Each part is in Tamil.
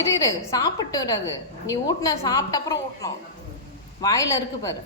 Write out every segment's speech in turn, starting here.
இரு இரு சாப்பிட்டு வராது. நீ ஊட்டின சாப்பிட்ட அப்புறம் ஊட்டணும். வாயில இருக்கு பாரு.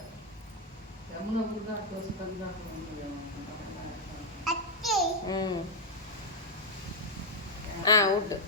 ஊட்டு.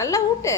நல்லா ஊட்டு.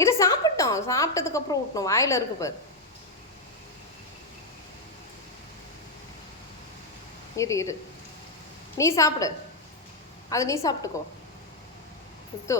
இரு சாப்பிட்டோம். சாப்பிட்டதுக்கு அப்புறம் ஊட்டணும். வாயில இருக்கு பாரு. இரு இரு நீ சாப்பிடு. அது நீ சாப்பிட்டுக்கோ. முத்து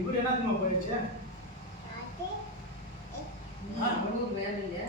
இவர் என்ன போயிடுச்சு? வேலை இல்லையா?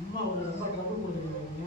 அம்மா ஒரு ரொம்ப ட்ரபிள் கொடுக்குறீங்க.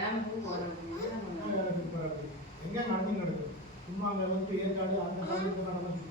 ஏன் எங்கே நடந்து நடக்குது? சும்மா அங்கே வந்து ஏற்காடு அந்த நடந்து.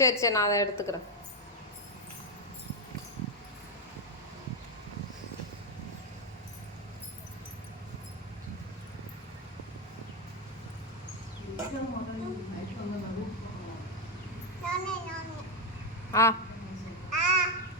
சரி சரி நான் அதை எடுத்துக்கிறேன்.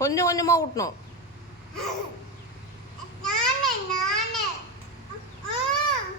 கொஞ்சம் கொஞ்சமாக ஊட்டணும்.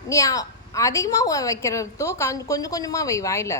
நீ அதிகமாக வைக்கிறது கொஞ்சம் கொஞ்சமாக வை வாயில்.